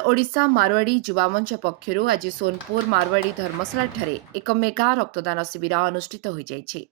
ओडिशा मारवाड़ी युवा मंच पक्षरु आज सोनपुर मारवाड़ी धर्मशाला ठारे एक मेगा रक्तदान शिविर अनुष्ठित हो जाइछि।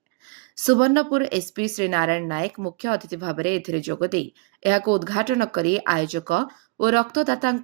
सुवर्णपुर एसपी श्री नारायण नायक मुख्य अतिथि भाव में एथिरे जोगदे एहाको उद्घाटन करी आयोजक और रक्तदाता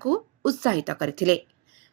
उत्साहित करथिले।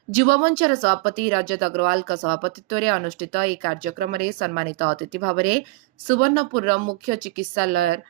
युवा मंचर सभापति रजत अग्रवाल सभापतित्व में अनुष्ठित यह कार्यक्रम में सम्मानित अतिथि भाव में सुवर्णपुर मुख्य चिकित्सालय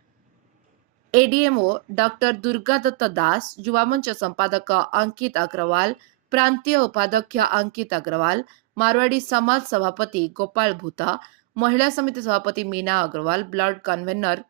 एडीएमओ डॉक्टर दुर्गादत्त दास, युवा मंच संपादक अंकित अग्रवाल, प्रांतीय उपाध्यक्ष अंकित अग्रवाल, मारवाड़ी समाज सभापति गोपाल भूता, महिला समिति सभापति मीना अग्रवाल, ब्लड कन्वेनर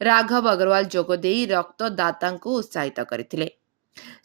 राघव अग्रवाल जोगदे रक्तदाता उत्साहित करथिले।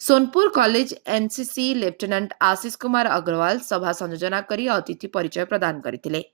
Sonpur college NCC lieutenant Ashish Kumar Agarwal सभा संयोजना करी अतिथि परिचय प्रदान करथिले।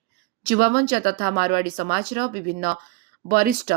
युवा मंच तथा मारवाड़ी समाज विभिन्न वरिष्ठ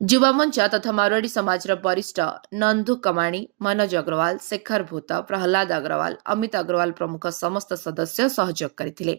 युवा मंच तथा मारवाड़ी समाज वरिष्ठ नंदू कमाणी, मनोज अग्रवाल, शेखर भूत, प्रहलाद अग्रवाल, अमित अग्रवाल प्रमुख समस्त सदस्य सहयोग करथिले।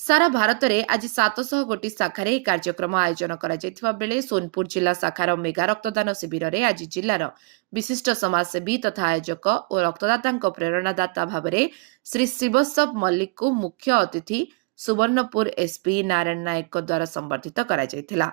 सारा भारत में आज 700 गोटी शाखार कार्यक्रम आयोजन करा बेले सोनपुर जिला शाखार मेगा रक्तदान शिविर में आज जिलार विशिष्ट समाजसेवी तथा आयोजक और रक्तदाता प्रेरणादाता भाव में श्री शिवशव मल्लिक को मुख्य अतिथि सुवर्णपुर एसपी नारायण नायक द्वारा संबर्धित करा।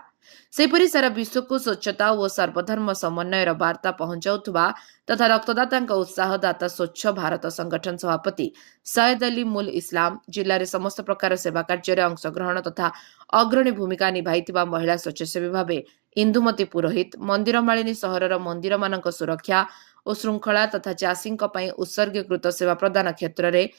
सेपरी सारा विश्व को स्वच्छता और सर्वधर्म समन्वयर वार्ता पहुंचाउथुबा तथा रक्तदाता उत्साहदाता स्वच्छ भारत संगठन सभापति सैयद अली मुल इस्लाम, जिले में समस्त प्रकार सेवा कार्य अंशग्रहण तथा अग्रणी भूमिका निभाइथिबा महिला स्वच्छसेवी भाव इंदुमती पुरोहित, मंदिर मालिनी सहरर मंदिर मानक सुरक्षा और श्रृंखला तथा चाषी उत्सर्गीकृत सेवा प्रदान क्षेत्र में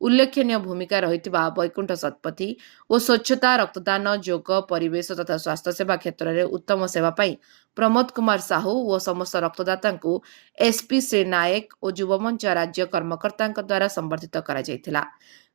उल्लेखनीय भूमिका रहिथिबा वैकुंठ शतपथी और स्वच्छता, रक्तदान, योग, परिवेश तथा स्वास्थ्य सेवा क्षेत्र में उत्तम सेवा पाई प्रमोद कुमार साहू और समस्त रक्तदाता एसपी श्री नायक और युवमंच राज्य कर्मकर्ता द्वारा संबर्धित करा।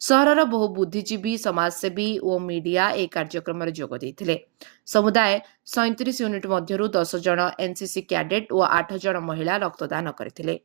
सहरर बहु बुद्धिजीवी, समाजसेवी और मीडिया ए कार्यक्रम में जोग देइथिले। समुदाय 37 यूनिट मध्यरु 10 जन एनसीसी कैडेट और 8 जन महिला रक्तदान करथिले।